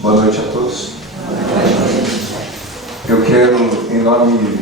Boa noite a todos. Eu quero, em nome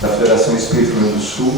da Federação Espírita do Rio Grande do Sul,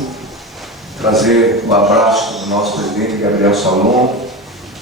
trazer um abraço do nosso presidente Gabriel Salom,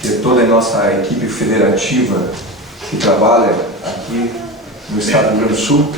de toda a nossa equipe federativa que trabalha aqui no estado do Rio Grande do Sul,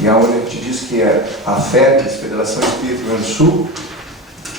e aonde a gente diz que é a FEDES, Federação Espírita do Rio Grande do Sul,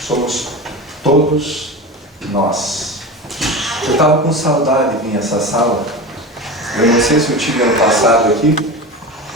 somos todos nós. Eu estava com saudade de vir a essa sala. Eu não sei se eu tive ano passado aqui,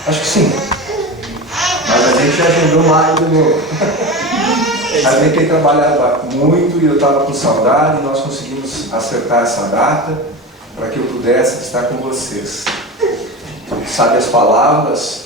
acho que sim, mas a gente já agendou mais de novo. A gente tem trabalhado muito e eu estava com saudade, e nós conseguimos acertar essa data para que eu pudesse estar com vocês. Sabe as palavras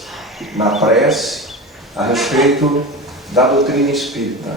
na prece a respeito da doutrina espírita.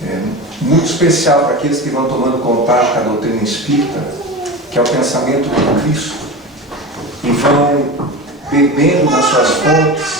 É muito especial para aqueles que vão tomando contato com a doutrina espírita, que é o pensamento de Cristo, e vão bebendo nas suas fontes,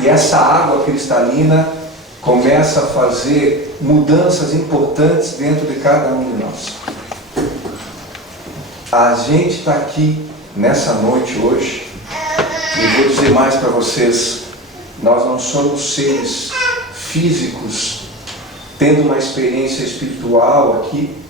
e essa água cristalina começa a fazer mudanças importantes dentro de cada um de nós. A gente está aqui nessa noite hoje, e vou dizer mais para vocês, nós não somos seres físicos tendo uma experiência espiritual aqui,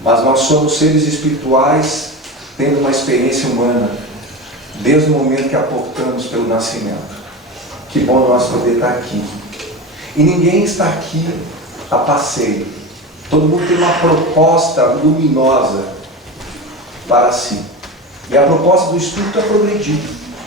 mas nós somos seres espirituais tendo uma experiência humana, desde o momento que aportamos pelo nascimento. Que bom nós poder estar aqui. E ninguém está aqui a passeio. Todo mundo tem uma proposta luminosa para si. E a proposta do Espírito é progredir.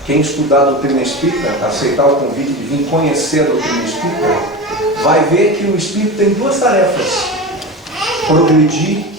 Quem estudar a doutrina espírita, aceitar o convite de vir conhecer a doutrina espírita, vai ver que o Espírito tem duas tarefas: progredir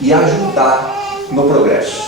e ajudar no progresso.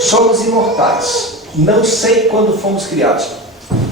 Somos imortais. Não sei quando fomos criados,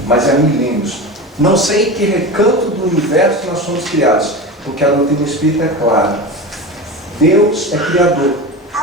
mas é milênios. Não sei em que recanto do universo nós fomos criados, porque a doutrina espírita é clara. Deus é criador.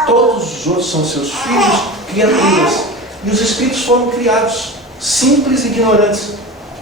Todos os outros são seus filhos, criaturas. E os espíritos foram criados, simples e ignorantes,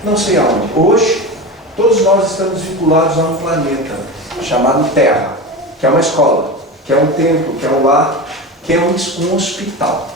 não sei aonde. Hoje, todos nós estamos vinculados a um planeta chamado Terra, que é uma escola, que é um templo, que é um lar, que é um hospital,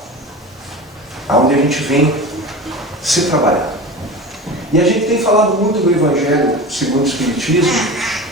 onde a gente vem se trabalhar. E a gente tem falado muito do Evangelho segundo o Espiritismo,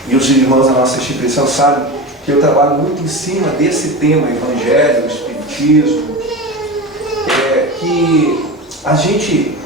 e os irmãos da nossa instituição sabem que eu trabalho muito em cima desse tema, Evangelho, Espiritismo, que a gente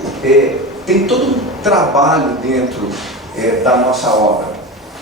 tem todo um trabalho dentro da nossa obra,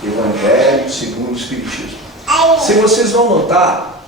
Evangelho segundo o Espiritismo. Se vocês vão notar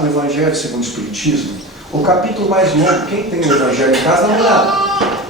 no Evangelho segundo o Espiritismo, o capítulo mais longo, quem tem o Evangelho em casa, dá uma olhada.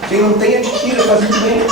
Quem não tem, adquira, faz muito bem.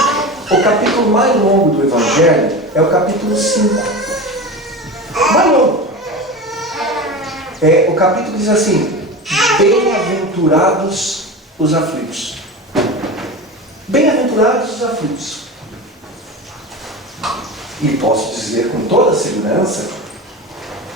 O capítulo mais longo do Evangelho é o capítulo 5. Mais longo. O capítulo diz assim: bem-aventurados os aflitos. Bem-aventurados os aflitos. E posso dizer com toda segurança,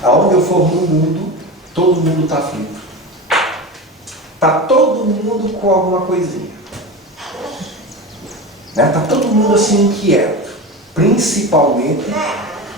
aonde eu for no mundo, todo mundo está aflito. Está todo mundo com alguma coisinha. Está todo mundo assim inquieto. Principalmente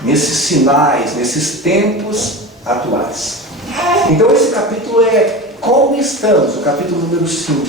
nesses sinais, nesses tempos atuais. Então esse capítulo é como estamos, o capítulo número 5,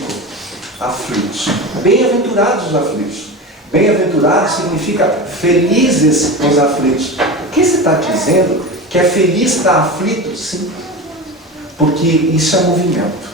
aflitos. Bem-aventurados os aflitos. Bem-aventurados significa felizes os aflitos. O que você está dizendo? Que é feliz estar aflito? Sim. Porque isso é movimento.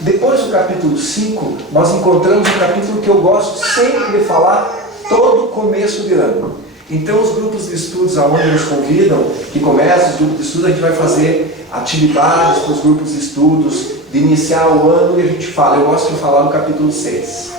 Depois do capítulo 5, nós encontramos um capítulo que eu gosto sempre de falar todo começo de ano. Então os grupos de estudos aonde nos convidam, que começam os grupos de estudos, a gente vai fazer atividades para os grupos de estudos, de iniciar o ano, e a gente fala, eu gosto de falar no capítulo 6.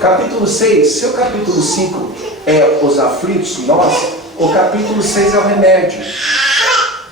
Capítulo 6, se o capítulo 5 é os aflitos, nós, o capítulo 6 é o remédio.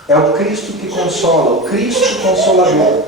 É o Cristo que consola, o Cristo Consolador.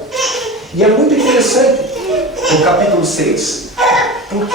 E é muito interessante o capítulo 6, porque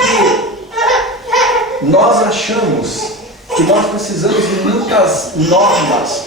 nós achamos que nós precisamos de muitas normas,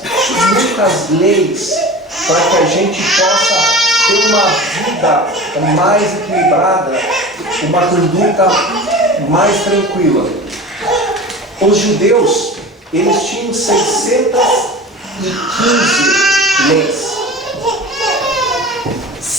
muitas leis, para que a gente possa ter uma vida mais equilibrada, uma conduta mais tranquila. Os judeus, eles tinham 615 leis.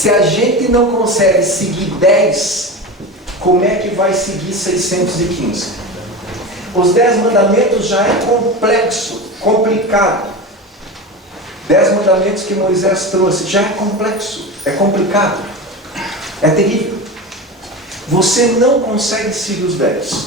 Se a gente não consegue seguir 10, como é que vai seguir 615? Os 10 mandamentos já é complexo, complicado. 10 mandamentos que Moisés trouxe já é complexo, é complicado, é terrível. Você não consegue seguir os 10.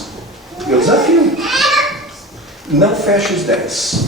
Eu desafio. Não feche os 10.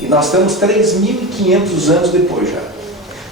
E nós estamos 3.500 anos depois já.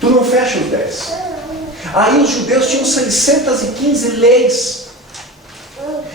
Tu não fecha os 10. Aí os judeus tinham 615 leis.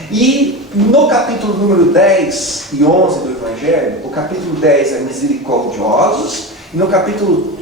E no capítulo número 10 e 11 do Evangelho, o capítulo 10 é misericordiosos, e no capítulo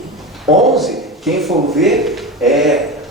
11, quem for ver,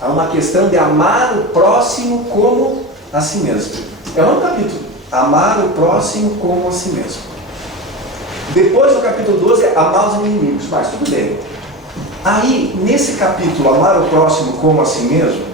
há uma questão de amar o próximo como a si mesmo. É um capítulo, amar o próximo como a si mesmo. Depois do capítulo 12, amar os inimigos, mas tudo bem. Aí, nesse capítulo, amar o próximo como a si mesmo,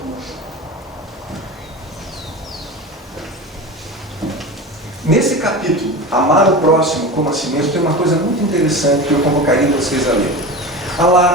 nesse capítulo, amar o próximo como a si mesmo, tem uma coisa muito interessante que eu convocaria vocês a ler.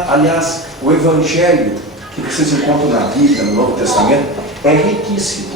Aliás, o Evangelho que vocês encontram na Bíblia, no Novo Testamento, é riquíssimo.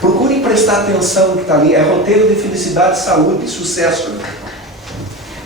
Procurem prestar atenção no que está ali. É roteiro de felicidade, saúde, sucesso.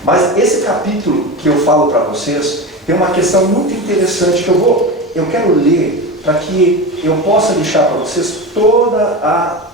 Mas esse capítulo que eu falo para vocês, tem uma questão muito interessante que eu quero ler para que eu possa deixar para vocês toda a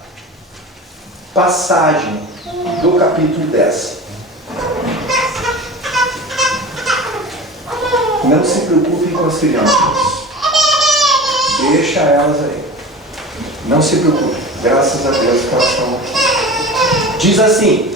passagem do capítulo 10. Não se preocupem com as crianças. Deixa elas aí. Não se preocupem. Graças a Deus que elas estão aqui. Diz assim: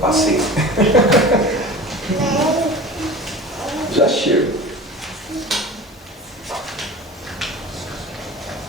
passei. Já chego.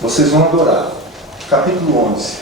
Vocês vão adorar. Capítulo 11.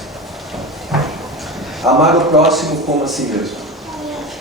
Amar o próximo como a si mesmo.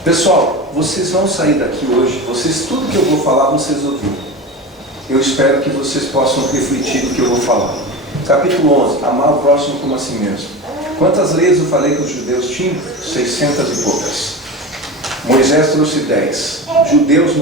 Pessoal, vocês vão sair daqui hoje. Tudo que eu vou falar, vocês ouviram. Eu espero que vocês possam refletir do que eu vou falar. Capítulo 11. Amar o próximo como a si mesmo. Quantas leis eu falei que os judeus tinham? 600 e poucas. Moisés trouxe 10. Judeus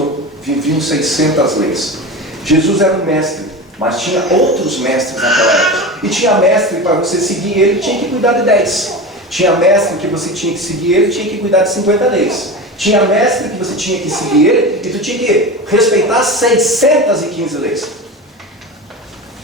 viviam 600 leis. Jesus era um mestre, mas tinha outros mestres naquela época. E tinha mestre para você seguir ele, tinha que cuidar de 10. Tinha mestre que você tinha que seguir ele, tinha que cuidar de 50 leis. Tinha mestre que você tinha que seguir ele, e tu tinha que respeitar 615 leis.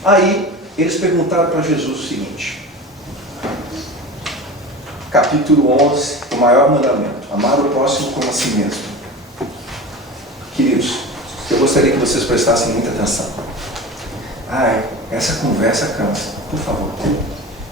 Aí, eles perguntaram para Jesus o seguinte. Capítulo 11, o maior mandamento. Amar o próximo como a si mesmo. Queridos, eu gostaria que vocês prestassem muita atenção. Essa conversa cansa. Por favor.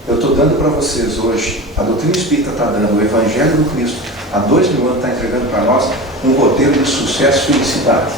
Eu estou dando para vocês hoje, a doutrina espírita está dando, o Evangelho do Cristo, há 2000 anos está entregando para nós um roteiro de sucesso e felicidade.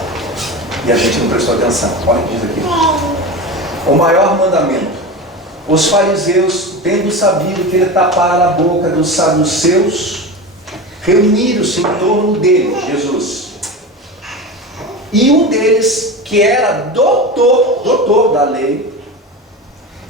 E a gente não prestou atenção. Olha o que diz aqui. O maior mandamento. Os fariseus, tendo sabido que ele tapara a boca dos saduceus, reuniram-se em torno dele, Jesus. E um deles, que era doutor da lei,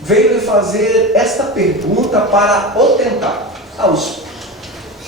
veio lhe fazer esta pergunta para o tentar.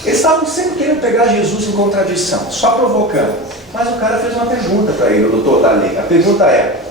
Eles estavam sempre querendo pegar Jesus em contradição, só provocando. Mas o cara fez uma pergunta para ele, o doutor da lei. A pergunta é: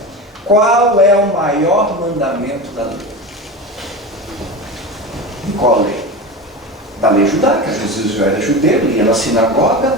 qual é o maior mandamento da lei? De qual lei? Da lei judaica. Jesus já era judeu, ia na sinagoga,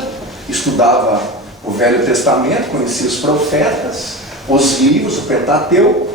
estudava o Velho Testamento, conhecia os profetas, os livros, o Pentateuco.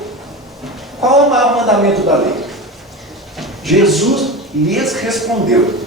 Qual é o maior mandamento da lei? Jesus lhes respondeu: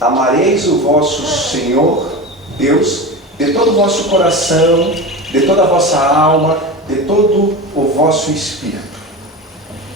amareis o vosso Senhor Deus de todo o vosso coração, de toda a vossa alma, de todo o vosso espírito.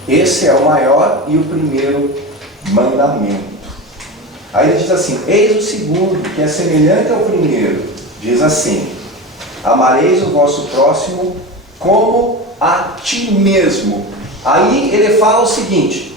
Esse é o maior e o primeiro mandamento. Aí ele diz assim: eis o segundo, que é semelhante ao primeiro. Diz assim: amareis o vosso próximo como a ti mesmo. Aí ele fala o seguinte: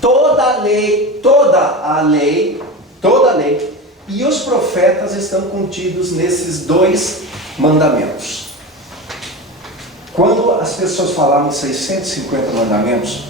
toda a lei e os profetas estão contidos nesses dois mandamentos. Quando as pessoas falavam em 650 mandamentos,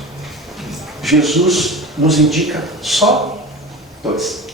Jesus nos indica só dois.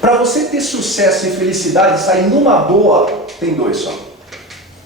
Para você ter sucesso e felicidade, sair numa boa, tem dois só.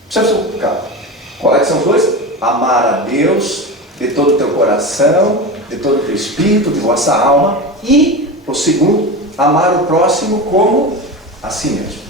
Precisa explicar. Qual é que são os dois? Amar a Deus de todo o teu coração, de todo o teu espírito, de vossa alma. E o segundo, amar o próximo como a si mesmo.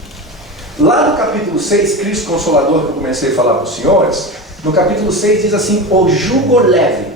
Lá no capítulo 6, Cristo Consolador, que eu comecei a falar para os senhores, no capítulo 6 diz assim, o jugo leve.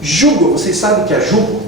Jugo, vocês sabem o que é jugo?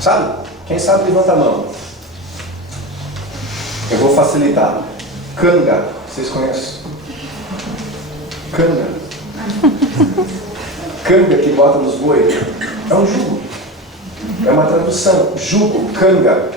Sabe? Quem sabe levanta a mão. Eu vou facilitar. Canga, vocês conhecem? Canga. Canga que bota nos bois. É um jugo. É uma tradução. Jugo, canga.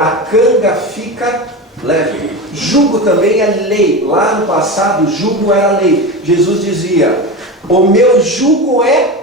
A canga fica leve. Jugo também é lei. Lá no passado, jugo era lei. Jesus dizia, o meu jugo é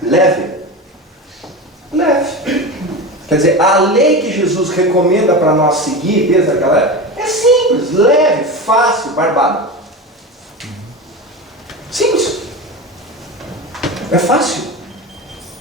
leve. Leve. Quer dizer, a lei que Jesus recomenda para nós seguir desde aquela época é simples, leve, fácil, barbado. Simples. É fácil.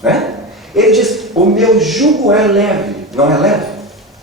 Né? Ele diz, o meu jugo é leve. Não é leve?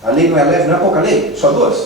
A lei não é leve, não é pouca lei, só duas.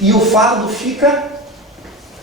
E o fardo fica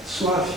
suave.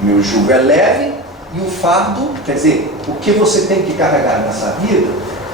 O meu jugo é leve e o fardo, quer dizer, o que você tem que carregar nessa vida,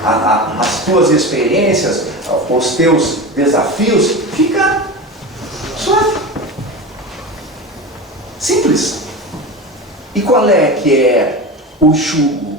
as tuas experiências, os teus desafios, fica suave. Simples. E qual é que é o jugo?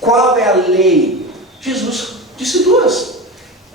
Qual é a lei? Jesus disse duas.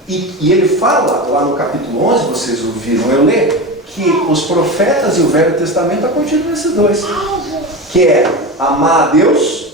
E ele fala, lá no capítulo 11, vocês ouviram eu ler, que os profetas e o Velho Testamento continuam esses dois. Que é amar a Deus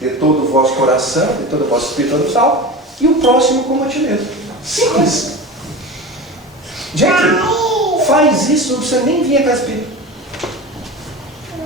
de todo o vosso coração, de todo o vosso espírito total, e o próximo como a ti mesmo. Simples. Gente, faz isso, não precisa nem vir a casa espírita.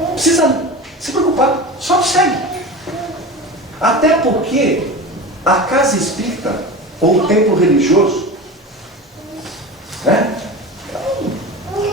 Não precisa se preocupar, só segue. Até porque a casa espírita, ou o templo religioso, né?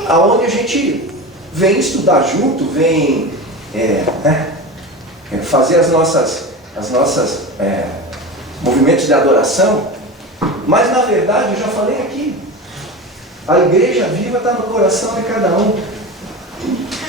Aonde a gente vem estudar junto, vem fazer as nossas movimentos de adoração, mas na verdade, eu já falei aqui, a igreja viva está no coração de cada um,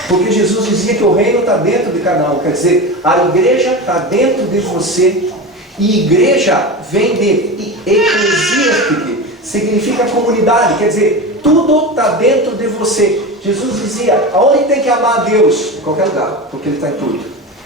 porque Jesus dizia que o reino está dentro de cada um, quer dizer, a igreja está dentro de você, e igreja vem de eclesia, significa comunidade, quer dizer, tudo está dentro de você. Jesus dizia, aonde tem que amar a Deus? Em qualquer lugar, porque Ele está em tudo.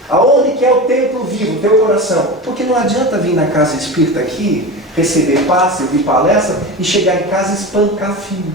Aonde que é o templo vivo, o teu coração? Porque não adianta vir na casa espírita aqui, receber passe, ouvir palestra, e chegar em casa e espancar filho.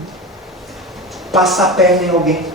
Passar a perna em alguém.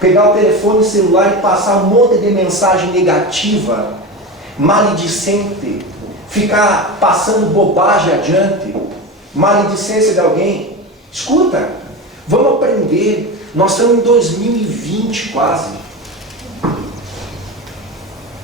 Pegar o telefone celular e passar um monte de mensagem negativa, maledicente, ficar passando bobagem adiante, maledicência de alguém. Escuta, vamos aprender. Nós estamos em 2020 quase.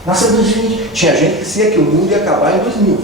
Nós estamos em 2020. Tinha gente que dizia que o mundo ia acabar em 2000.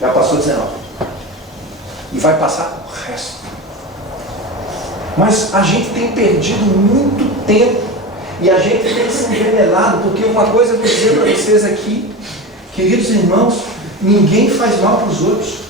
Já passou 19. E vai passar o resto. Mas a gente tem perdido muito tempo. E a gente tem se envenenado. Porque uma coisa eu vou dizer para vocês aqui, queridos irmãos, ninguém faz mal para os outros.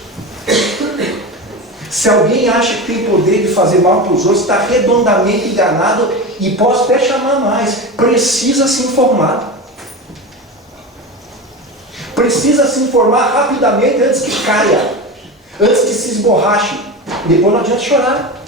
Se alguém acha que tem poder de fazer mal para os outros, está redondamente enganado, e posso até chamar mais. Precisa se informar. Precisa se informar rapidamente antes que caia, antes que se esborrache. Depois não adianta chorar.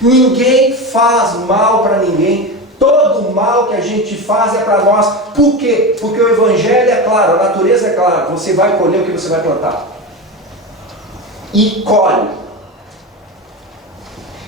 Ninguém faz mal para ninguém. Todo mal que a gente faz é para nós. Por quê? Porque o Evangelho é claro, a natureza é clara. Você vai colher o que você vai plantar. E colhe.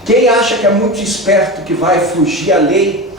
Quem acha que é muito esperto, que vai fugir à lei,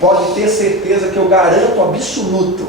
pode ter certeza que eu garanto absoluto,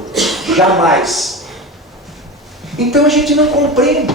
jamais. Então a gente não compreende.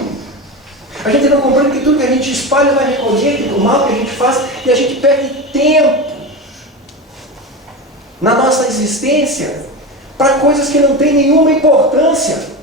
A gente não compreende que tudo que a gente espalha vai recolher, o mal que a gente faz, e a gente perde tempo na nossa existência para coisas que não têm nenhuma importância.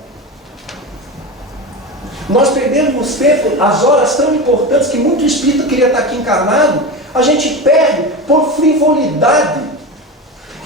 Nós perdemos tempo, as horas tão importantes que muito espírito queria estar aqui encarnado, a gente perde por frivolidade.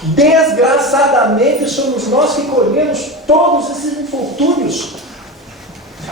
Desgraçadamente somos nós que colhemos todos esses infortúnios.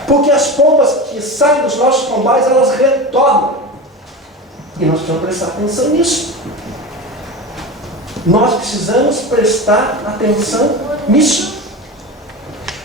Porque as pombas que saem dos nossos pombais, elas retornam. E nós precisamos prestar atenção nisso. Nós precisamos prestar atenção nisso.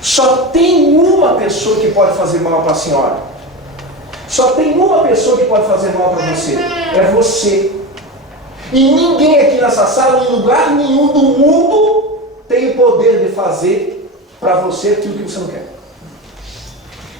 Só tem uma pessoa que pode fazer mal para a senhora. Só tem uma pessoa que pode fazer mal para você. É você. E ninguém aqui nessa sala, em lugar nenhum do mundo, tem o poder de fazer para você aquilo que você não quer.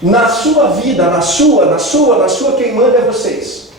Na sua vida, na sua, quem manda é vocês.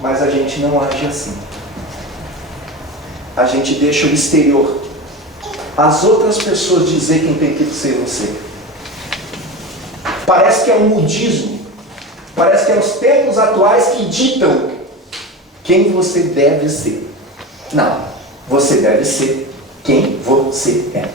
Mas a gente não age assim. A gente deixa o exterior, as outras pessoas dizer quem tem que ser você. Parece que é um modismo. Parece que é os tempos atuais que ditam quem você deve ser. Não, você deve ser quem você é.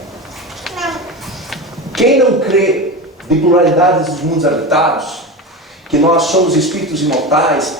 Quem não crê de pluralidades dos mundos habitados, que nós somos espíritos imortais,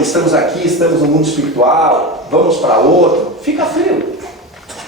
estamos aqui, estamos no mundo espiritual, vamos para outro, fica frio.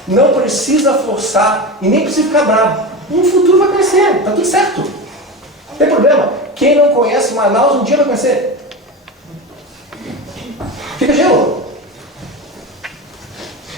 Não precisa forçar e nem precisa ficar bravo. No futuro vai conhecer, está tudo certo. Não tem problema. Quem não conhece Manaus um dia vai conhecer. Fica gelo.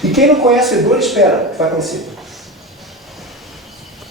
E quem não conhece dor, espera que vai conhecer.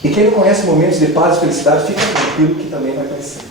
E quem não conhece momentos de paz e felicidade, fica tranquilo que também vai conhecer.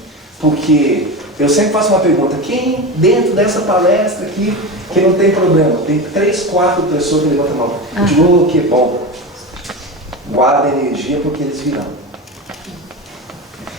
Porque eu sempre faço uma pergunta: quem dentro dessa palestra aqui que não tem problema? Tem 3, 4 pessoas que levantam a mão. Eu digo, que bom. Guarda energia porque eles virão.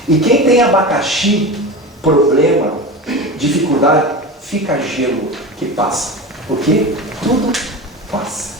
E quem tem abacaxi, problema, dificuldade, fica gelo que passa. Porque tudo passa.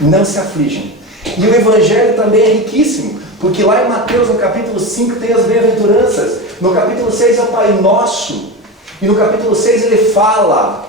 Não se afligem. E o Evangelho também é riquíssimo, porque lá em Mateus, no capítulo 5, tem as bem-aventuranças. No capítulo 6 é o Pai Nosso. E no capítulo 6 ele fala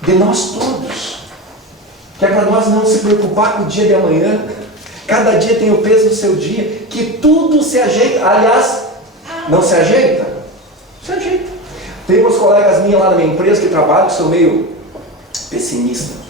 de nós todos. Que é para nós não se preocupar com o dia de amanhã. Cada dia tem o peso do seu dia. Que tudo se ajeita. Aliás, não se ajeita? Se ajeita. Tem uns colegas minhas lá na minha empresa que trabalham, que são meio pessimistas.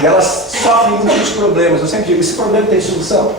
E elas sofrem muitos problemas. Eu sempre digo, esse problema tem solução?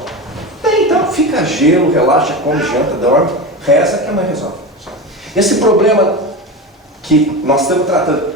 Tem, então fica gelo, relaxa, come, janta, dorme, reza que a mãe resolve. Esse problema que nós estamos tratando,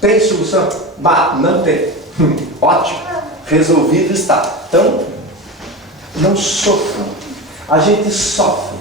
tem solução? Bah, não tem. Ótimo, resolvido está. Então, não sofram. A gente sofre.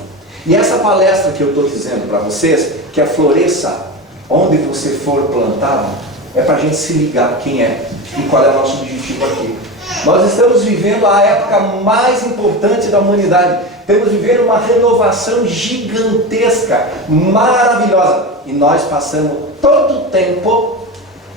E essa palestra que eu estou dizendo para vocês, que a floresça onde você for plantado, é para a gente se ligar quem é e qual é o nosso objetivo aqui. Nós estamos vivendo a época mais importante da humanidade. Estamos vivendo uma renovação gigantesca, maravilhosa. E nós passamos todo o tempo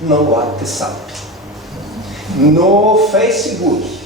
no WhatsApp, no Facebook.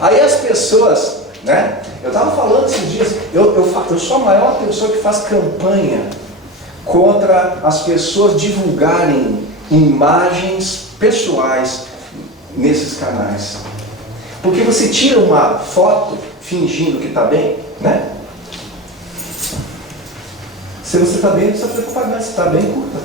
Aí as pessoas, né? Eu estava falando esses dias, eu sou a maior pessoa que faz campanha contra as pessoas divulgarem imagens pessoais nesses canais. Porque você tira uma foto fingindo que está bem, né? Se você está bem, não precisa preocupar mais. Se está bem, curta.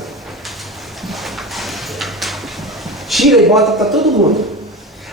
Tira e bota para todo mundo.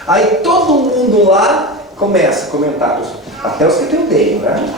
Aí todo mundo lá começa comentários. Até os que te odeiam, né?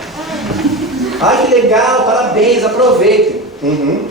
Ai, que legal, parabéns, aproveitem. Uhum.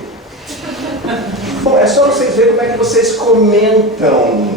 Bom, é só vocês verem como é que vocês comentam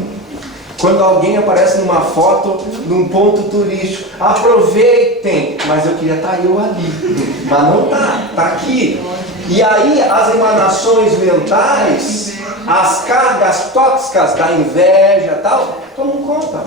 quando alguém aparece numa foto num ponto turístico. Aproveitem, mas eu queria estar eu ali, mas não está aqui. E aí as emanações mentais, as cargas tóxicas da inveja e tal, tomam conta.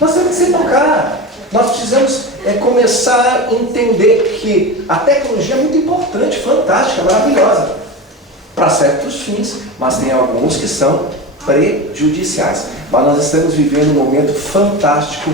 Nós temos que se tocar. Nós precisamos começar a entender que a tecnologia é muito importante, fantástica, maravilhosa, para certos fins, mas tem alguns que são prejudiciais. Mas nós estamos vivendo um momento fantástico.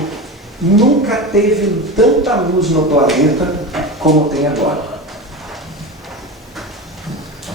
Nunca teve tanta luz no planeta como tem agora.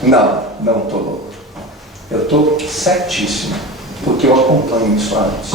Não estou louco. Eu estou certíssimo, porque eu acompanho isso há anos.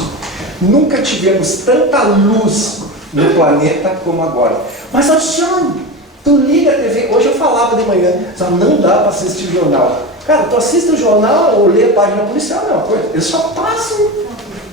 Nunca tivemos tanta luz no planeta como agora. Mas Alexandre, tu liga a TV. Hoje eu falava de manhã, só não dá para assistir jornal. Cara, tu assiste o jornal ou lê a página policial, não é uma coisa. Eles só passam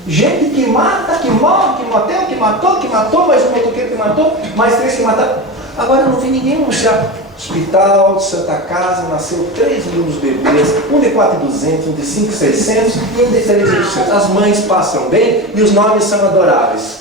Gente que mata, que morre, que motel, que matou, mais um motoqueiro que matou, mais 3 que mataram. Agora eu não vi ninguém anunciar. Hospital de Santa Casa, nasceu 3 mil bebês, um de 4.200, um de 5.600 e um de 3.800. As mães passam bem e os nomes são adoráveis.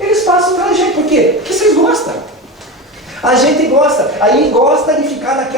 Eles passam pra gente, por quê? Porque vocês gostam. A gente gosta, aí gosta de ficar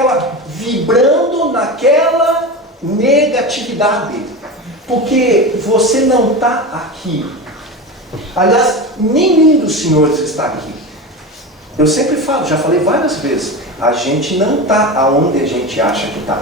vibrando naquela negatividade. Porque você não está aqui. Aliás, nenhum dos senhores está aqui. Eu sempre falo, já falei várias vezes, a gente não está aonde a gente acha que está.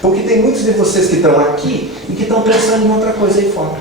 Porque tem muitos de vocês que estão aqui e que estão pensando em outra coisa aí fora.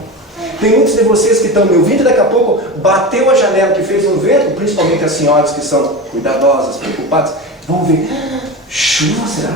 Tem muitos de vocês que estão me ouvindo e daqui a pouco bateu a janela que fez um vento, principalmente as senhoras que são cuidadosas, preocupadas, vão ver, chuva, será?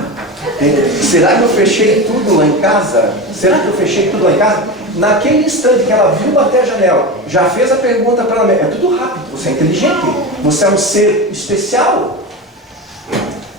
Será que eu fechei tudo lá em casa? Será que eu fechei tudo lá em casa? Naquele instante que ela viu bater a janela, já fez a pergunta para ela, é tudo rápido, você é inteligente, você é um ser especial.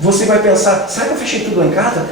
Você vai pensar, será que eu fechei tudo lá em casa?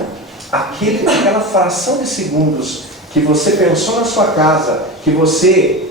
Aquela fração de segundos que você pensou na sua casa, que você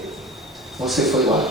foi lá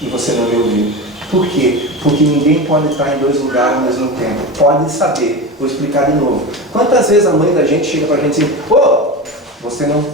e você não me ouviu. Por quê? Porque ninguém pode estar em 2 lugares ao mesmo tempo. Pode saber. Vou explicar de novo. Quantas vezes a mãe da gente chega pra gente e diz, você não...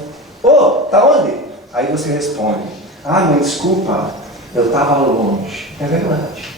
tá onde? Aí você responde, mãe, desculpa, eu estava longe. É verdade.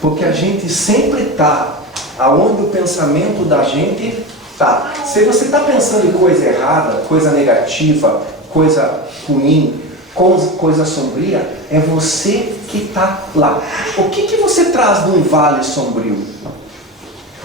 Porque a gente sempre está aonde o pensamento da gente está. Se você está pensando em coisa errada, coisa negativa, coisa ruim, coisa sombria, é você que está lá. O que você traz de um vale sombrio?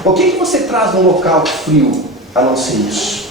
O que você traz de um local frio, a não ser isso?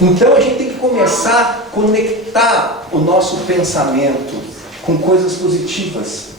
Então a gente tem que começar a conectar o nosso pensamento com coisas positivas.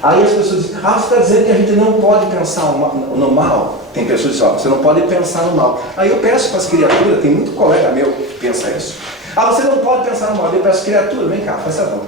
Aí as pessoas dizem, você está dizendo que a gente não pode pensar no mal? Tem pessoas que dizem, você não pode pensar no mal. Aí eu peço para as criaturas, tem muito colega meu que pensa isso. Você não pode pensar no mal. Eu peço, criatura, vem cá, faz favor.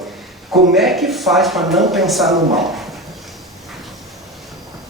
Como é que faz para não pensar no mal?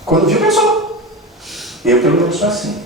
Quando viu, pensou. Eu pelo menos sou assim.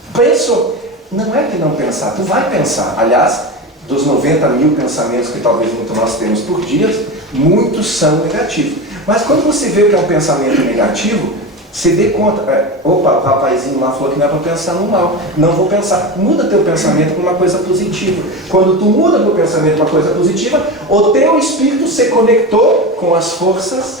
Pensou. Não é que não pensar, tu vai pensar. Aliás, dos 90 mil pensamentos que talvez nós temos por dia, muitos são negativos. Mas quando você vê o que é um pensamento negativo, você dê conta, o rapazinho lá falou que não é para pensar no mal. Não vou pensar. Muda teu pensamento para uma coisa positiva. Quando tu muda teu pensamento para uma coisa positiva, o teu espírito se conectou com as forças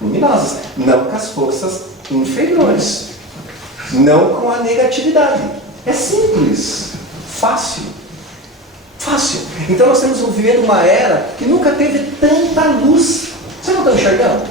luminosas, não com as forças inferiores. Não com a negatividade. É simples, fácil. Fácil. Então nós estamos vivendo uma era que nunca teve tanta luz. Você não está enxergando?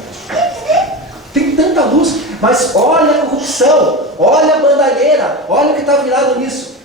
Tem tanta luz, mas olha a corrupção, olha a bandalheira, olha o que está virado nisso.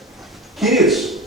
Queridos,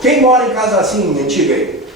quem mora em casa assim, antiga aí?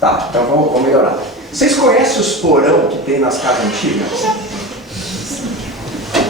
Tá, então vamos melhorar. Vocês conhecem os porão que tem nas casas antigas?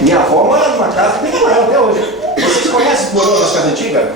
Minha avó mora numa casa que tem porão até hoje. Vocês conhecem o porão das casas antigas?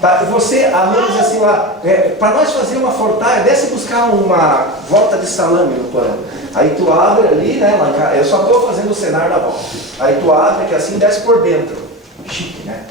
Tá, você, a mãe diz assim lá, para nós fazer uma fortalha, desce buscar uma volta de salame no porão. Aí tu abre ali, né, eu só estou fazendo o cenário da volta. Aí tu abre que assim desce por dentro. Chique, né?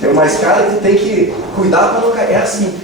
Tem uma escada que tem que cuidar para não cair. É assim.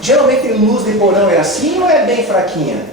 Geralmente luz de porão é assim ou é bem fraquinha?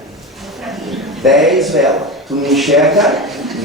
10 velas. Tu não enxerga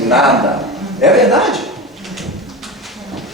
nada. É verdade?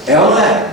É ou não é?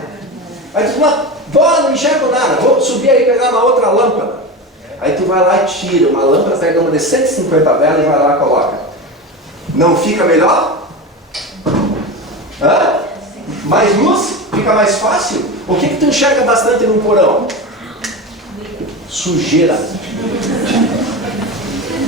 Aí tu fala, não enxergo nada, vou subir aí e pegar uma outra lâmpada. Aí tu vai lá e tira uma lâmpada, pega uma de 150 velas e vai lá e coloca. Não fica melhor? Mais luz? Fica mais fácil? O que tu enxerga bastante num porão? Sujeira.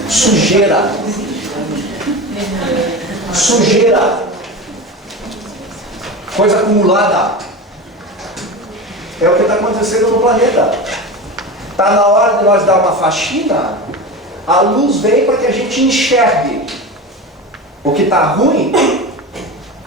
Sujeira. Sujeira. Coisa acumulada. É o que está acontecendo no planeta. Está na hora de nós dar uma faxina. A luz vem para que a gente enxergue o que está ruim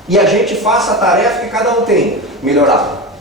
e a gente faça a tarefa que cada um tem. Melhorar.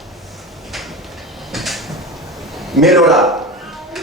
Melhorar.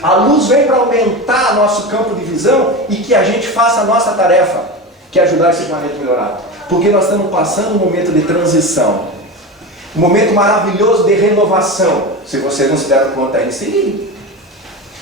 A luz vem para aumentar nosso campo de visão e que a gente faça a nossa tarefa, que é ajudar esse planeta a melhorar. Porque nós estamos passando um momento de transição. Um momento maravilhoso de renovação. Se você não se der conta aí, se ligue.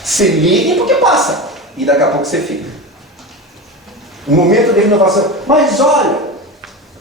Se ligue porque passa. E daqui a pouco você fica. Um momento de renovação. Mas olha,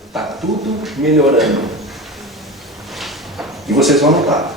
está tudo melhorando. E vocês vão notar.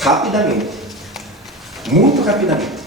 Rapidamente. Muito rapidamente.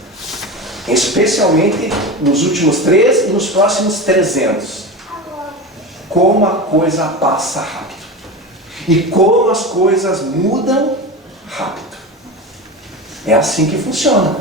Especialmente nos últimos 3 e nos próximos 300. Como a coisa passa rápido. E como as coisas mudam rápido. É assim que funciona.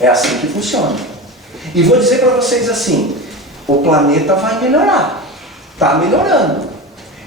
É assim que funciona. E vou dizer para vocês assim, o planeta vai melhorar. Está melhorando.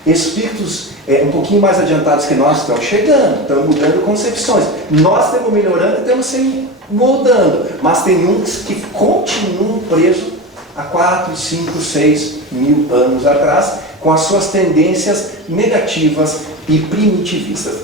Espíritos um pouquinho mais adiantados que nós estão chegando, estão mudando concepções. Nós estamos melhorando e estamos se moldando. Mas tem uns que continuam presos há 4, 5, 6 mil anos atrás, com as suas tendências negativas e primitivistas.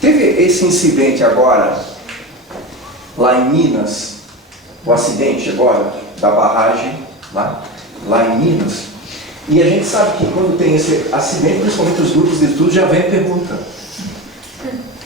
Teve esse incidente agora, lá em Minas, o acidente agora da barragem, lá em Minas, e a gente sabe que quando tem esse acidente, principalmente os grupos de estudo já vem perguntando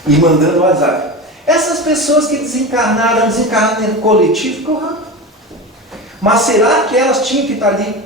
e mandando WhatsApp. Essas pessoas que desencarnaram no coletivo, correto. Mas será que elas tinham que estar ali?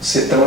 Você tão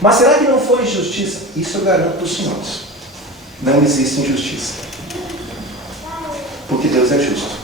Mas será que não foi injustiça? Isso eu garanto para os senhores. Não existe injustiça. Porque Deus é justo.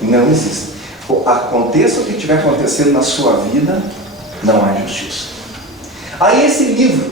Não existe. Aconteça o que estiver acontecendo na sua vida, não há injustiça. Aí esse livro,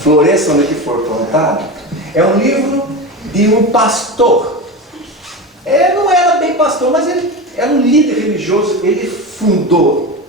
Floresça Onde Que For Plantado, é um livro de um pastor. Não era bem pastor, mas ele era um líder religioso. Ele fundou,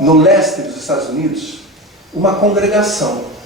no leste dos Estados Unidos, uma congregação.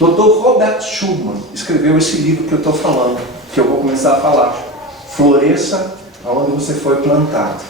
Dr. Robert Schumann escreveu esse livro que eu estou falando, que eu vou começar a falar. Floresça aonde você foi plantado.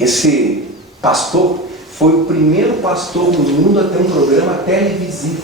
Esse pastor foi o primeiro pastor do mundo a ter um programa televisivo.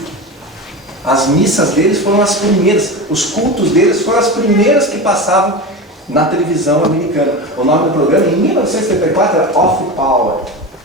As missas deles foram as primeiras, os cultos deles foram as primeiras que passavam na televisão americana. O nome do programa, em 1974, era Off Power.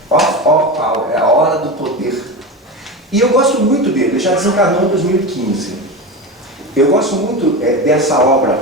Off Power, é a hora do poder. E eu gosto muito dele, ele já desencarnou em 2015. Eu gosto muito dessa obra,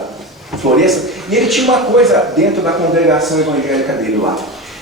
Floresça, e ele tinha uma coisa dentro da congregação evangélica dele lá.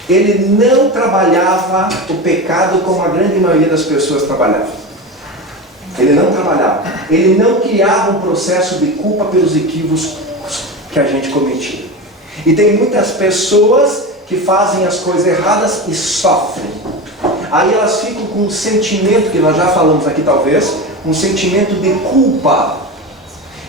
Ele não trabalhava o pecado como a grande maioria das pessoas trabalhava. Ele não trabalhava. Ele não criava um processo de culpa pelos equívocos que a gente cometia. E tem muitas pessoas que fazem as coisas erradas e sofrem. Aí elas ficam com um sentimento, que nós já falamos aqui talvez, um sentimento de culpa.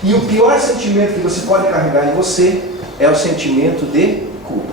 E o pior sentimento que você pode carregar em você é o sentimento de culpa.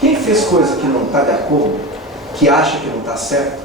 Quem fez coisa que não está de acordo, que acha que não está certo,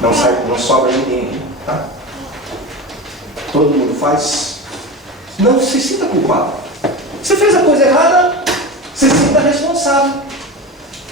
não sobra ninguém, tá? Todo mundo faz. Não se sinta culpado. Você fez a coisa errada, se sinta responsável.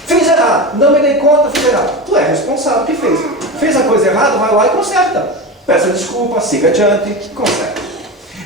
Fez errado, não me dei conta, fiz errado. Tu é responsável, o que fez? Fez a coisa errada, vai lá e conserta. Peça desculpa, siga adiante, conserta.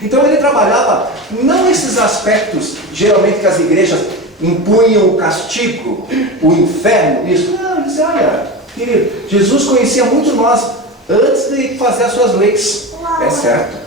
Então ele trabalhava não esses aspectos, geralmente que as igrejas impunham o castigo, o inferno, isso. Não, ele dizia, olha, querido, Jesus conhecia muito nós antes de fazer as suas leis. É certo.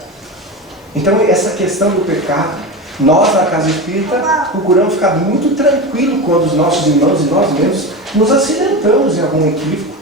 Então essa questão do pecado, nós na Casa Espírita procuramos ficar muito tranquilo quando os nossos irmãos e nós mesmos nos acidentamos em algum equívoco.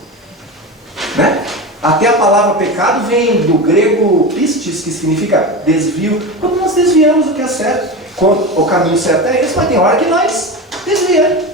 Né? Até a palavra pecado vem do grego pistis, que significa desvio. Quando nós desviamos do que é certo, quando o caminho certo é esse, mas tem hora que nós desviamos.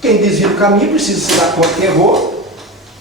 Quem desvia do caminho precisa se dar conta que errou,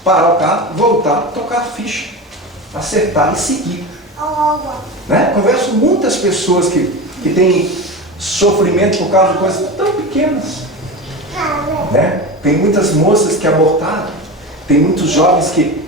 parar o carro, voltar, tocar a ficha, acertar e seguir. Né? Converso com muitas pessoas que têm sofrimento por causa de coisas tão pequenas. Né? Tem muitas moças que abortaram, tem muitos jovens que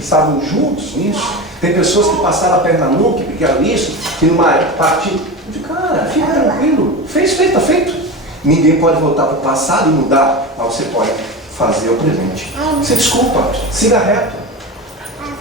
estavam juntos nisso, tem pessoas que passaram a perna nunca, que pegaram isso, que numa partida, cara, fica tranquilo, fez, está feito. Ninguém pode voltar para o passado e mudar, mas você pode fazer o presente. Você desculpa, siga reto,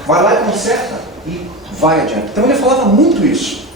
vai lá e conserta e vai adiante. Então ele falava muito isso.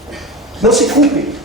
Não se culpe.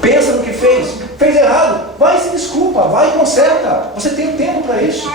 Pensa no que fez. Fez errado, vai e se desculpa, vai e conserta. Você tem tempo para isso.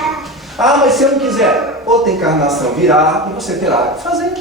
Ah, mas se eu não quiser, outra encarnação virá e você terá que fazer.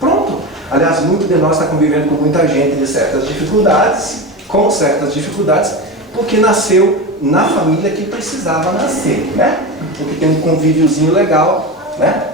Pronto. Aliás, muito de nós está convivendo com muita gente de certas dificuldades, com certas dificuldades, porque nasceu na família que precisava nascer, né? Porque tem um convíviozinho legal, né?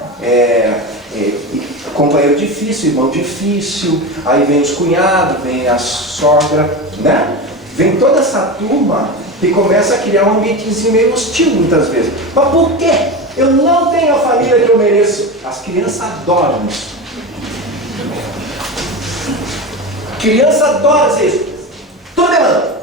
Companheiro difícil, irmão difícil, aí vem os cunhados, vem a sogra, né? Vem toda essa turma que começa a criar um ambientezinho meio hostil muitas vezes. Mas por quê? Eu não tenho a família que eu mereço. As crianças adoram isso. Criança adora dizer isso. Tô demandando.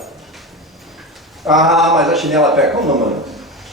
Ah, mas a chinela pega. Como não, mano?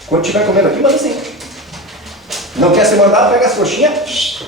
Quando estiver comendo aqui, manda assim. Não quer ser mandado, pega as coxinhas.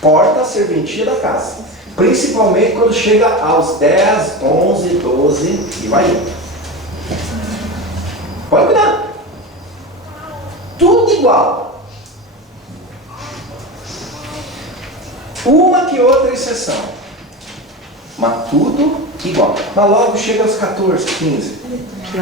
Porta a serventia da casa. Principalmente quando chega aos 10, 11, 12 e vai indo. Pode cuidar. Tudo igual. Uma que outra exceção. Mas tudo igual. Mas logo chega aos 14, 15.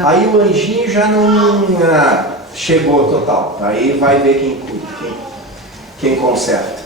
Aí o anjinho já não chegou total. Aí vai ver quem cuida, quem conserta.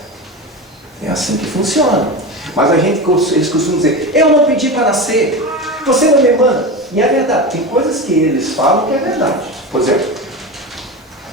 É assim que funciona. Mas eles costumam dizer, eu não pedi para nascer, você não me manda. E é verdade, tem coisas que eles falam que é verdade. Por exemplo,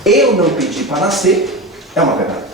eu não pedi para nascer, é uma verdade.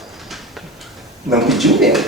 Não pediu mesmo.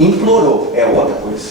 Implorou, é outra coisa.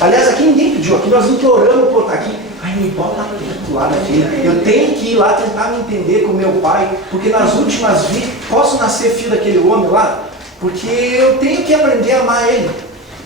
Aliás, aqui ninguém pediu, aqui nós imploramos por estar aqui. Ai, me bota perto lá, minha filha. Eu tenho que ir lá tentar me entender com meu pai, porque nas últimas vidas, posso nascer filho daquele homem lá? Porque eu tenho que aprender a amar ele.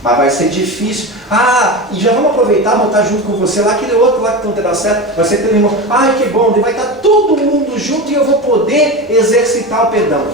Mas vai ser difícil. Ah, e já vamos aproveitar, botar junto com você lá, aquele outro lá que não terá certo, vai ser teu irmão. Ai, que bom, vai estar todo mundo junto e eu vou poder exercitar o perdão.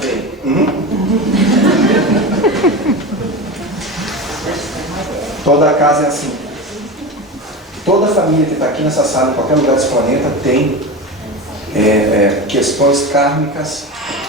Toda casa é assim. Toda família que está aqui nessa sala, em qualquer lugar desse planeta, tem questões kármicas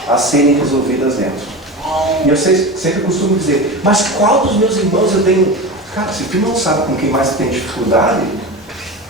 a serem resolvidas dentro. E eu sempre costumo dizer, mas qual dos meus irmãos eu tenho? Cara, se tu não sabe com quem mais tu tem dificuldade,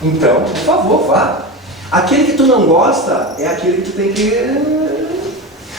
então, por favor, vá. Aquele que tu não gosta é aquele que tu tem que...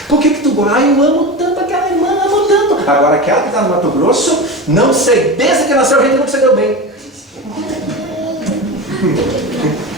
Por que tu gosta? Ah, eu amo tanto aquela irmã, amo tanto. Agora, aquela que está no Mato Grosso, não sei, desde que nasceu a gente nunca se deu bem.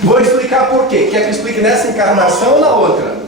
Vou explicar por quê. Quer que eu explique nessa encarnação ou na outra?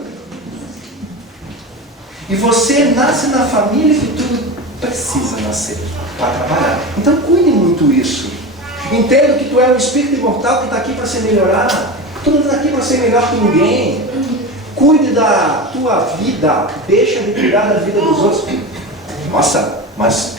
E você nasce na família que tu precisa nascer para trabalhar. Então cuide muito isso. Entenda que tu é um espírito imortal que está aqui para se melhorar. Tu não está aqui para ser melhor que ninguém. Cuide da tua vida. Deixa de cuidar da vida dos outros. Nossa, mas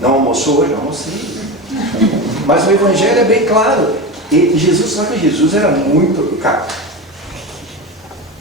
não almoçou hoje? Não almocei. Mas o Evangelho é bem claro. E Jesus, só que Jesus era muito... Cara,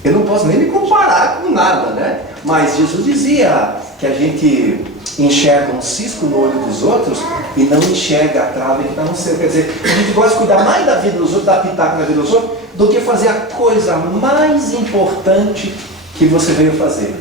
eu não posso nem me comparar com nada, né? Mas Jesus dizia que a gente enxerga um cisco no olho dos outros e não enxerga a trave que está no seu. Quer dizer, a gente gosta de cuidar mais da vida dos outros, dar pitaco na vida dos outros, do que fazer a coisa mais importante que você veio fazer.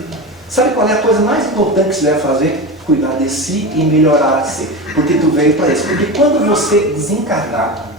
Sabe qual é a coisa mais importante que você deve fazer? Cuidar de si e melhorar-se. Porque tu veio para isso. Porque quando você desencarnar,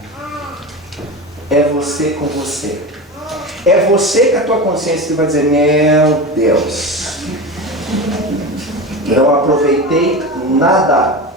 é você com você. É você com a tua consciência que vai dizer, meu Deus, não aproveitei nada.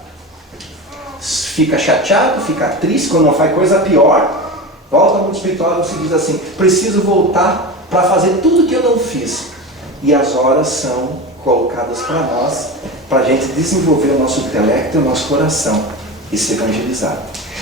Fica chateado, fica triste, quando não faz coisa pior. Volta ao mundo espiritual e você diz assim, preciso voltar para fazer tudo que eu não fiz. E as horas são colocadas para nós, para a gente desenvolver o nosso intelecto e o nosso coração e se evangelizar.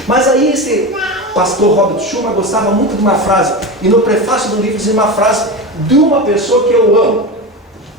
Mas aí esse pastor Robert Schumann gostava muito de uma frase, e no prefácio do livro dizia uma frase de uma pessoa que eu amo.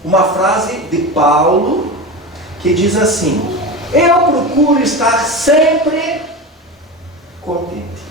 Uma frase de Paulo, que diz assim, eu procuro estar sempre contente,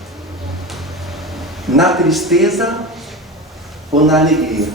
na tristeza ou na alegria,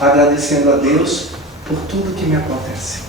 agradecendo a Deus por tudo que me acontece.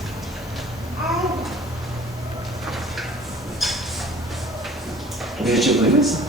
O objetivo do livro é isso.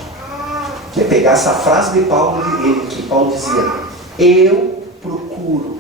É pegar essa frase de Paulo, que Paulo dizia, eu procuro,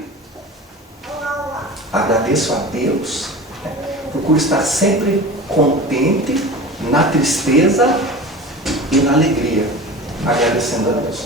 agradeço a Deus, procuro estar sempre contente, na tristeza e na alegria, agradecendo a Deus.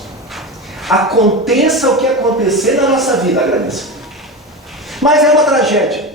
Aconteça o que acontecer na nossa vida, agradeça. Mas é uma tragédia.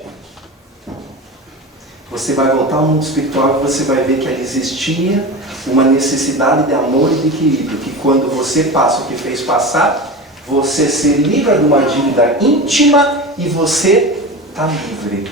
Você vai voltar ao mundo espiritual e você vai ver que ali existia uma necessidade de amor e de equilíbrio, que quando você passa o que fez passar, você se livra de uma dívida íntima e você está livre.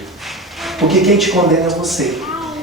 Porque quem te condena é você.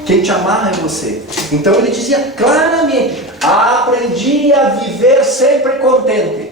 Quem te amarra é você. Então ele dizia claramente: aprendi a viver sempre contente,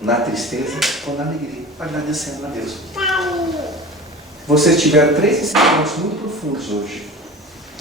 na tristeza ou na alegria, agradecendo a Deus. Vocês tiveram 3 ensinamentos muito profundos hoje: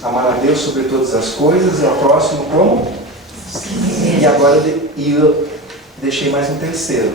amar a Deus sobre todas as coisas e ao próximo como? E agora eu deixei mais um terceiro: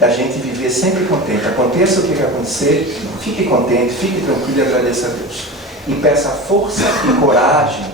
a gente viver sempre contente. Aconteça o que acontecer, fique contente, fique tranquilo e agradeça a Deus. E peça força e coragem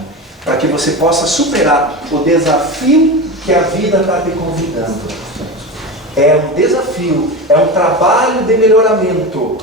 para que você possa superar o desafio que a vida está te convidando. É um desafio, é um trabalho de melhoramento.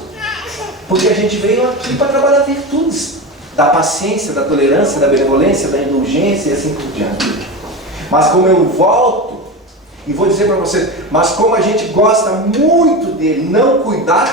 Porque a gente veio aqui para trabalhar virtudes da paciência, da tolerância, da benevolência, da indulgência e assim por diante. Mas como eu volto e vou dizer para vocês, mas como a gente gosta muito de não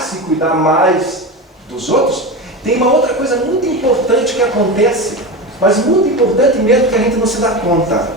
se cuidar mais dos outros, tem uma outra coisa muito importante que acontece, mas muito importante mesmo, que a gente não se dá conta.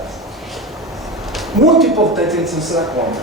Muito importante a gente não se dá conta.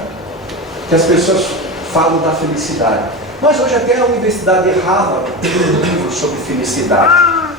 Que as pessoas falam da felicidade. Mas hoje até a Universidade de Harvard tem um livro sobre felicidade.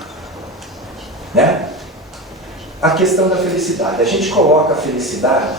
Né? A questão da felicidade. A gente coloca a felicidade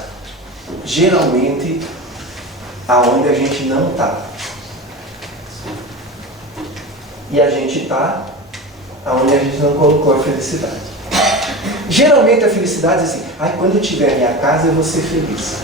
geralmente aonde a gente não está. E a gente está aonde a gente não colocou a felicidade. Geralmente a felicidade é assim: quando eu tiver minha casa eu vou ser feliz.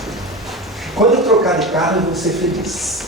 Quando eu trocar de carro eu vou ser feliz.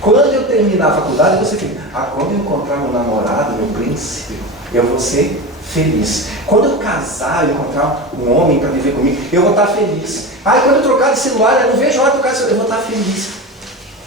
Quando eu terminar a faculdade eu vou ser feliz. Quando eu encontrar meu namorado, meu príncipe, eu vou ser feliz. Quando eu casar, eu encontrar um homem para viver comigo, eu vou estar feliz. Quando eu trocar de celular, eu não vejo a hora de trocar de celular, eu vou estar feliz.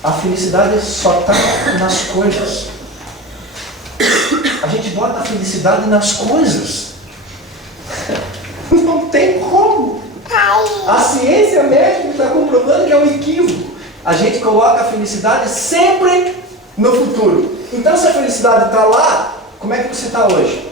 A felicidade só está nas coisas. A gente bota a felicidade nas coisas. Não tem como. A ciência médica está comprovando que é um equívoco. A gente coloca a felicidade sempre no futuro. Então, se a felicidade está lá, como é que você está hoje?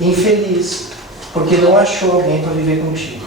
Infeliz, porque não achou alguém para viver contigo.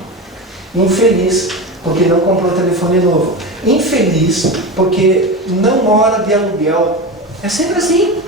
Infeliz, porque não comprou telefone novo. Infeliz, porque não mora de aluguel. É sempre assim.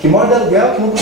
Que mora de aluguel, que não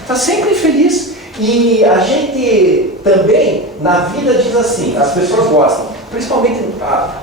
está sempre infeliz. E a gente também, na vida, diz assim, as pessoas gostam, principalmente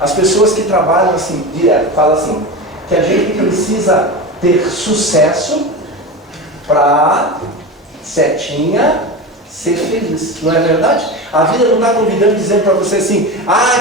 as pessoas que trabalham assim, direto, falam assim, que a gente precisa ter sucesso para setinha ser feliz. Não é verdade? A vida não está convidando, dizendo para você assim,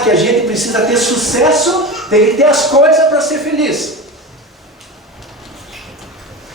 que a gente precisa ter sucesso, tem que ter as coisas para ser feliz.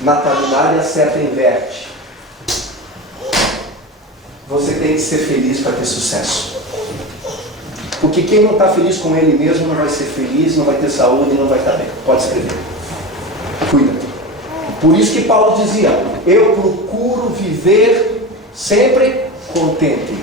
Natalidade, a seta inverte. Você tem que ser feliz para ter sucesso. Porque quem não está feliz com ele mesmo não vai ser feliz, não vai ter saúde, não vai estar bem. Pode escrever. Cuida. Por isso que Paulo dizia: eu procuro viver sempre contente.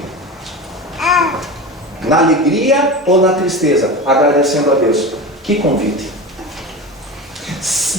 Na alegria ou na tristeza, agradecendo a Deus. Que convite.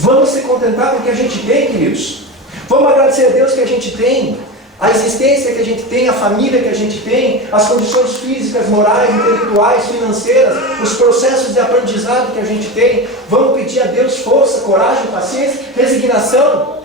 Vamos se contentar com o que a gente tem, queridos. Vamos agradecer a Deus que a gente tem. A existência que a gente tem, a família que a gente tem, as condições físicas, morais, intelectuais, financeiras, os processos de aprendizado que a gente tem. Vamos pedir a Deus força, coragem, paciência, resignação.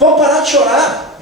Vamos parar de chorar.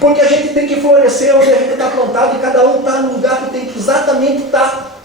Porque a gente tem que florescer onde a gente está plantado e cada um está no lugar que tem que exatamente estar.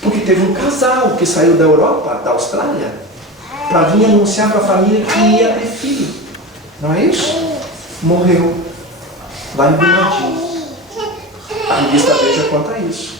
Porque teve um casal que saiu da Europa, da Austrália, para vir anunciar para a família que ia ter filho. Não é isso? Morreu. Lá em Brumadinho. A revista Veja conta isso.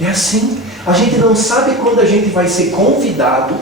É assim. A gente não sabe quando a gente vai ser convidado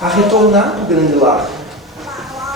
a retornar para o grande lar,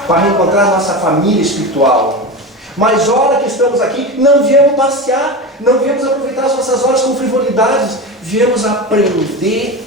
para reencontrar a nossa família espiritual. Mas hora que estamos aqui, não viemos passear, não viemos aproveitar as nossas horas com frivolidades, viemos aprender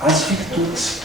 as virtudes.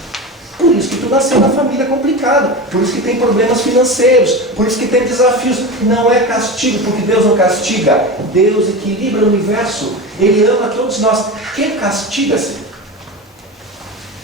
Por isso que tu nasceu na família complicada, por isso que tem problemas financeiros, por isso que tem desafios. Não é castigo, porque Deus não castiga. Deus equilibra o universo. Ele ama todos nós. Quem castiga-se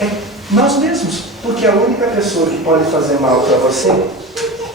é nós mesmos, porque a única pessoa que pode fazer mal para você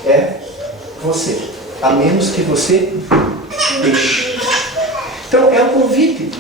é você, a menos que você deixe. Então é um convite.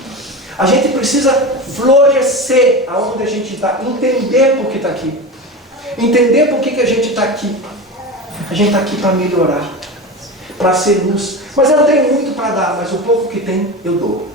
A gente precisa florescer aonde a gente está, entender por que está aqui, entender por que a gente está aqui. A gente está aqui para melhorar, para ser luz. Mas eu não tenho muito para dar, mas o pouco que tem eu dou.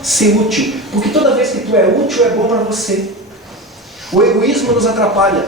Ser útil, porque toda vez que tu é útil é bom para você. O egoísmo nos atrapalha.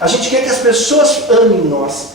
A gente quer que as pessoas amem nós,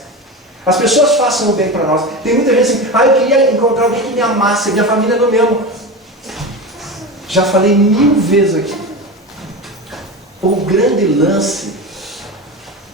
as pessoas façam o bem para nós. Tem muita gente assim, eu queria encontrar alguém que me amasse, minha família não me ama. Já falei 1000 vezes aqui. O grande lance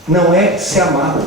não é se amar.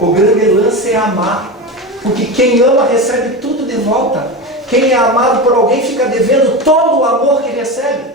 O grande lance é amar. Porque quem ama recebe tudo de volta. Quem é amado por alguém fica devendo todo o amor que recebe.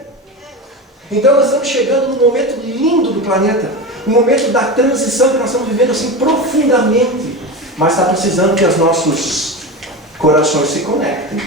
Então nós estamos chegando num momento lindo do planeta. Um momento da transição que nós estamos vivendo assim profundamente. Mas está precisando que os nossos corações se conectem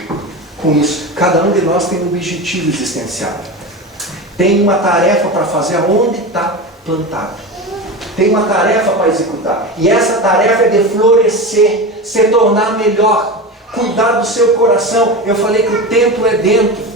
com isso. Cada um de nós tem um objetivo existencial. Tem uma tarefa para fazer aonde está plantado. Tem uma tarefa para executar. E essa tarefa é de florescer, se tornar melhor, cuidar do seu coração. Eu falei que o templo é dentro.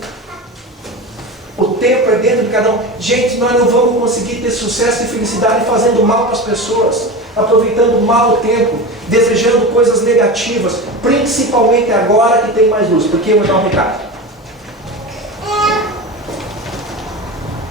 O templo é dentro de cada um. Gente, nós não vamos conseguir ter sucesso e felicidade fazendo mal para as pessoas, aproveitando mal o tempo, desejando coisas negativas, principalmente agora que tem mais luz. Porque eu vou dar um recado.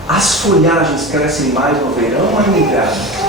As folhagens crescem mais no verão ou no inverno?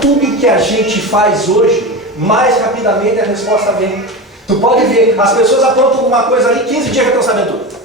Tudo que a gente faz hoje, mais rapidamente a resposta vem. Tu pode ver, as pessoas aprontam alguma coisa ali, 15 dias já estão sabendo tudo.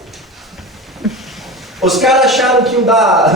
Os caras acharam que iam dar,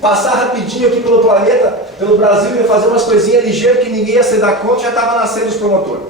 passar rapidinho aqui pelo planeta, pelo Brasil, ia fazer umas coisinhas ligeiras que ninguém ia se dar conta, já estava nascendo os promotores.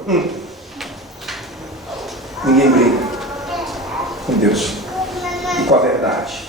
Ninguém briga com Deus e com a verdade.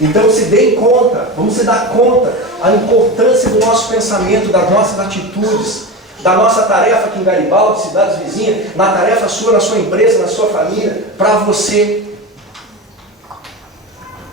Então se deem conta, vamos se dar conta a importância do nosso pensamento, das nossas atitudes, da nossa tarefa aqui em Garibaldi, cidades vizinhas, na tarefa sua, na sua empresa, na sua família, para você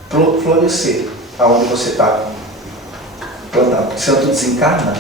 florescer aonde você está plantado. Porque senão tu desencarna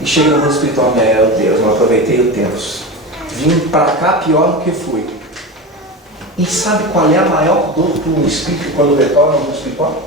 e chega no mundo espiritual, meu Deus, não aproveitei o tempo. Vim para cá pior do que fui. E sabe qual é a maior dor do espírito quando retorna ao mundo espiritual?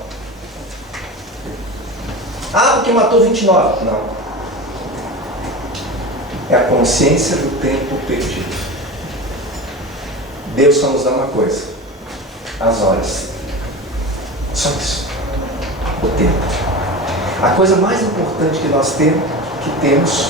Porque matou 29. Não. É a consciência do tempo perdido. Deus só nos dá uma coisa: as horas. Só isso. O tempo. A coisa mais importante que nós temos,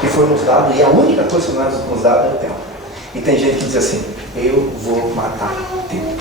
que foi nos dado, e a única coisa que nós nos dado é o tempo. E tem gente que diz assim: eu vou matar tempo.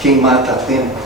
Quem mata tempo,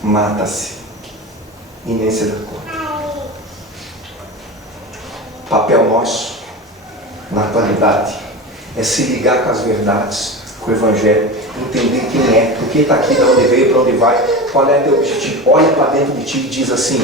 mata-se e nem se dá conta. Papel nosso, na atualidade, é se ligar com as verdades, com o Evangelho, entender quem é, por que está aqui, de onde veio, para onde vai, qual é o teu objetivo. Olha para dentro de ti e diz assim: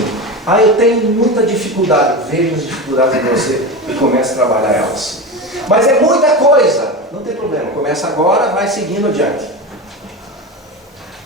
eu tenho muita dificuldade. Veja as dificuldades em você e comece a trabalhar elas. Mas é muita coisa, não tem problema, começa agora, vai seguindo adiante.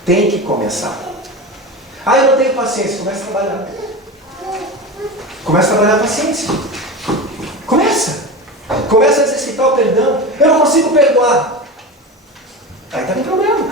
Tem que começar. Eu não tenho paciência, começa a trabalhar. Começa a trabalhar a paciência. Começa a exercitar o perdão. Eu não consigo perdoar. Aí está com problema.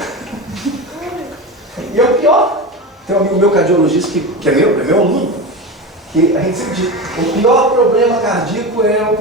E é o pior. Tem um amigo meu cardiologista que é meu aluno, que a gente sempre diz: o pior problema cardíaco é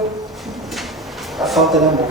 a falta de amor.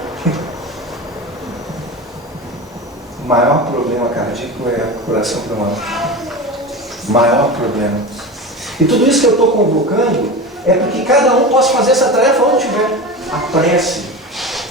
O maior problema cardíaco é o coração humano. Maior problema. E tudo isso que eu estou convocando é porque cada um possa fazer essa tarefa onde tiver. A prece.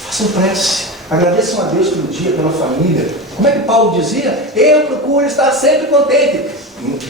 Façam prece. Agradeçam a Deus pelo dia, pela família. Como é que Paulo dizia? Eu procuro estar sempre contente.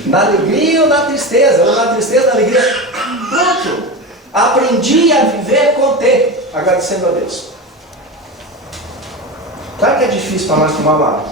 Na alegria ou na tristeza? Ou na tristeza, na alegria? Pronto. Aprendi a viver contente. Agradecendo a Deus. Claro que é difícil para nós tomar uma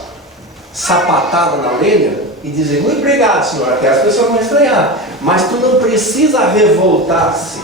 sapatada na orelha e dizer, muito obrigado, Senhor, até as pessoas vão estranhar. Mas tu não precisa revoltar-se.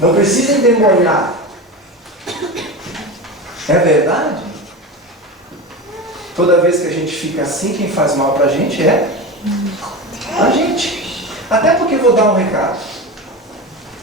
Não precisa endemoniar. É verdade? Toda vez que a gente fica assim, quem faz mal para a gente é a gente. Até porque vou dar um recado.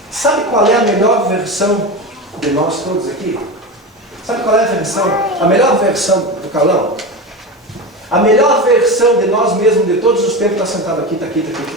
Sabe qual é a melhor versão de nós todos aqui? Sabe qual é a versão? A melhor versão do Carlão? A melhor versão de nós mesmos de todos os tempos está sentado aqui, está aqui, está aqui.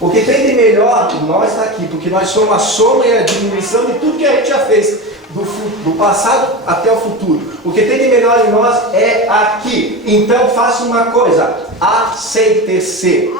O que tem de melhor em nós está aqui, porque nós somos a soma e a diminuição de tudo que a gente já fez, do passado até o futuro. O que tem de melhor em nós é aqui. Então faça uma coisa, aceite-se,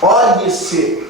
olhe-se,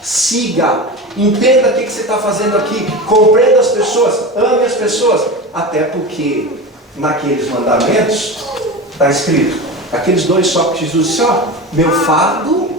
siga, entenda o que você está fazendo aqui, compreenda as pessoas, ame as pessoas, até porque naqueles mandamentos está escrito, aqueles dois só que Jesus disse, ó, meu fardo,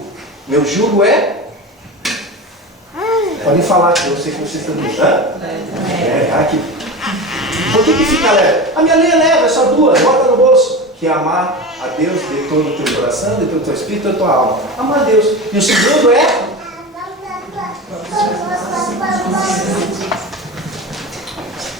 meu jugo é... Podem falar, que eu sei que vocês estão dizendo. Aqui. Por que fica leve? A minha lei é leve, é só duas, bota no bolso. Que é amar a Deus de todo o teu coração, de todo o teu espírito, de toda a tua alma. Amar a Deus. E o segundo é...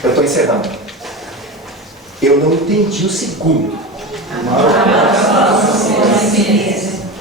Eu estou encerrando. Eu não entendi o segundo.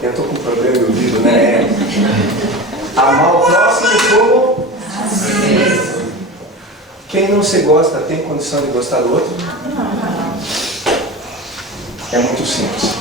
Eu estou com problema de ouvido, né? Amar o próximo como quem não se gosta tem condição de gostar do outro? É muito simples.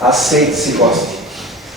Aceite-se e goste.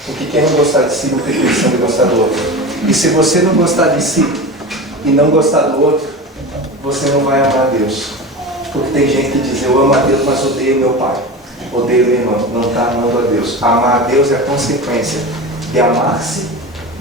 Porque quem não gostar de si não tem condição de gostar do outro. E se você não gostar de si e não gostar do outro, você não vai amar a Deus. Porque tem gente que diz, eu amo a Deus, mas odeio meu pai, odeio meu irmão. Não está amando a Deus. Amar a Deus é a consequência de amar-se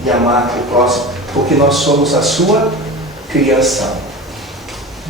e amar o próximo, porque nós somos a sua criação.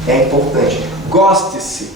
É importante. Goste-se,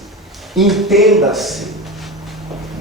entenda-se.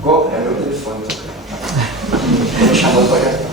É meu telefone. Estou me chamando para gastar.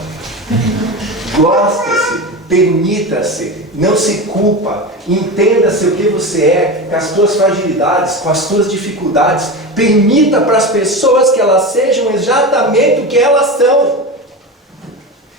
Goste-se, permita-se, não se culpa, entenda-se o que você é, com as tuas fragilidades, com as tuas dificuldades. Permita para as pessoas que elas sejam exatamente o que elas são.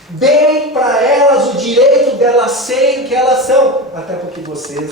Deem para elas o direito delas serem o que elas são, até porque vocês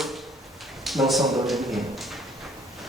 não são dono de ninguém.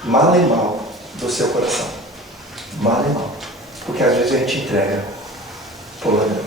Mal e mal do seu coração. Mal e mal. Porque às vezes a gente entrega por ladrão.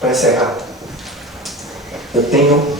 Para encerrar, eu tenho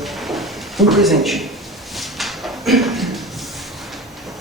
um presentinho.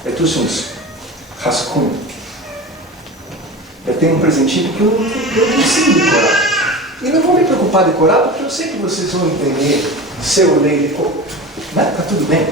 Eu trouxe uns rascunhos. Eu tenho um presentinho porque eu não sei decorar. E não vou me preocupar em decorar, porque eu sei que vocês vão entender se eu ler de cor. Né? Tá tudo bem.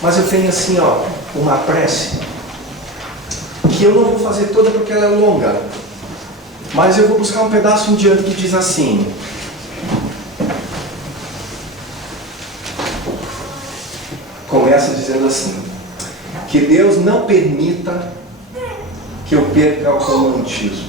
Mas eu tenho assim, ó, uma prece que eu não vou fazer toda porque ela é longa. Mas eu vou buscar um pedaço em diante que diz assim: começa dizendo assim, que Deus não permita que eu perca o romantismo.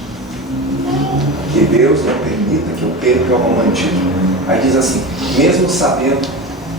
Que Deus não permita que eu perca o romantismo. Aí diz assim, mesmo sabendo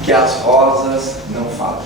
que as rosas não falam.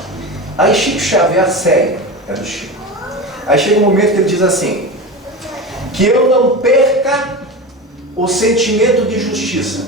Aí Chico Xavier, sério, é do Chico. Aí chega um momento que ele diz assim, que eu não perca o sentimento de justiça.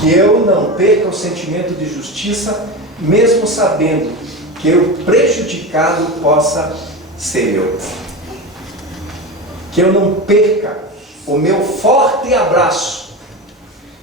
Que eu não perca o sentimento de justiça, mesmo sabendo que o prejudicado possa ser eu. Que eu não perca o meu forte abraço,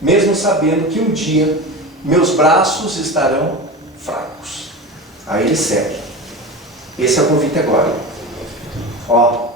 mesmo sabendo que um dia meus braços estarão fracos. Aí ele segue. Esse é o convite agora. Ó,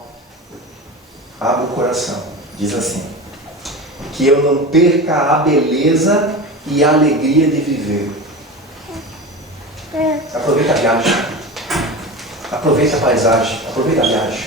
abre o coração. Diz assim, que eu não perca a beleza e a alegria de viver. Aproveita a viagem. Aproveita a paisagem. Aproveita a viagem.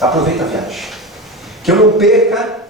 Aproveita a viagem. Que eu não perca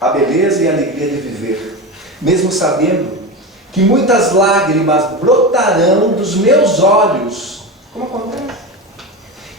a beleza e a alegria de viver, mesmo sabendo que muitas lágrimas brotarão dos meus olhos, como acontece,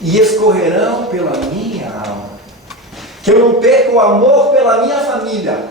e escorrerão pela minha alma. Que eu não perca o amor pela minha família,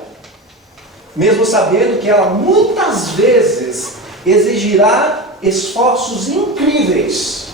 mesmo sabendo que ela muitas vezes exigirá esforços incríveis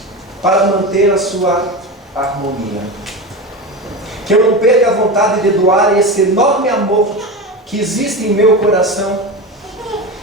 para manter a sua harmonia. Que eu não perca a vontade de doar esse enorme amor que existe em meu coração,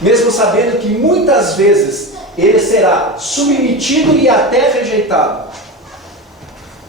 mesmo sabendo que muitas vezes ele será submetido e até rejeitado.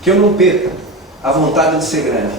Que eu não perca a vontade de ser grande,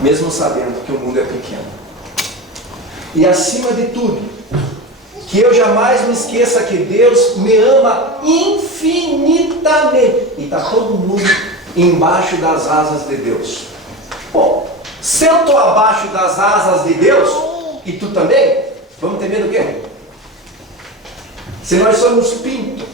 mesmo sabendo que o mundo é pequeno. E acima de tudo, que eu jamais me esqueça que Deus me ama infinitamente. E está todo mundo embaixo das asas de Deus. Bom, se eu estou abaixo das asas de Deus, e tu também, vamos ter medo do quê? Se nós somos pinto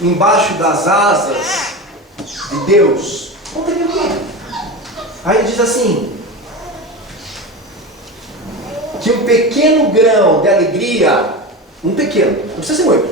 embaixo das asas de Deus, vamos ter medo do quê? Aí ele diz assim, que um pequeno grão de alegria, um pequeno, não precisa ser muito.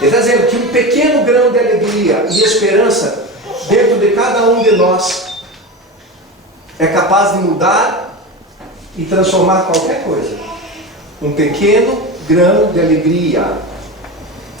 Ele está dizendo que um pequeno grão de alegria e esperança dentro de cada um de nós é capaz de mudar e transformar qualquer coisa. Um pequeno grão de alegria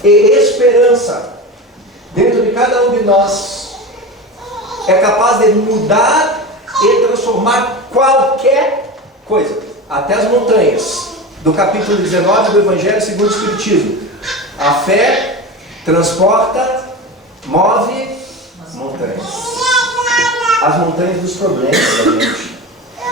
e esperança dentro de cada um de nós é capaz de mudar e transformar qualquer coisa, até as montanhas. Do capítulo 19 do Evangelho segundo o Espiritismo. A fé transporta, move montanhas. As montanhas dos problemas da gente.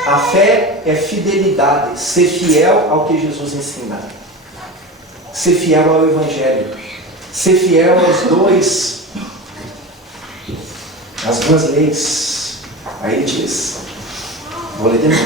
A fé é fidelidade, ser fiel ao que Jesus ensina. Ser fiel ao Evangelho. Ser fiel às duas leis. Aí ele diz, vou ler de novo.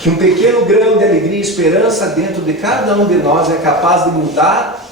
Que um pequeno grão de alegria e esperança dentro de cada um de nós é capaz de mudar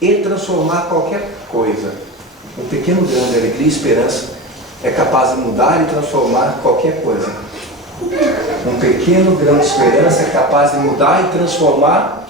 e transformar qualquer coisa. Um pequeno grão de alegria e esperança é capaz de mudar e transformar qualquer coisa. Um pequeno grão de esperança é capaz de mudar e transformar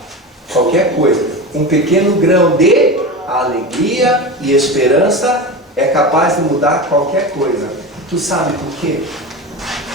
qualquer coisa. Um pequeno grão de alegria e esperança é capaz de mudar qualquer coisa. Tu sabe por quê?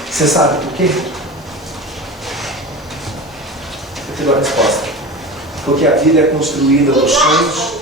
Você sabe por quê? Eu te dou a resposta. Porque a vida é construída nos sonhos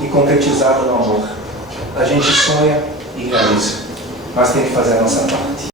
e concretizada no amor. A gente sonha e realiza, mas tem que fazer a nossa parte.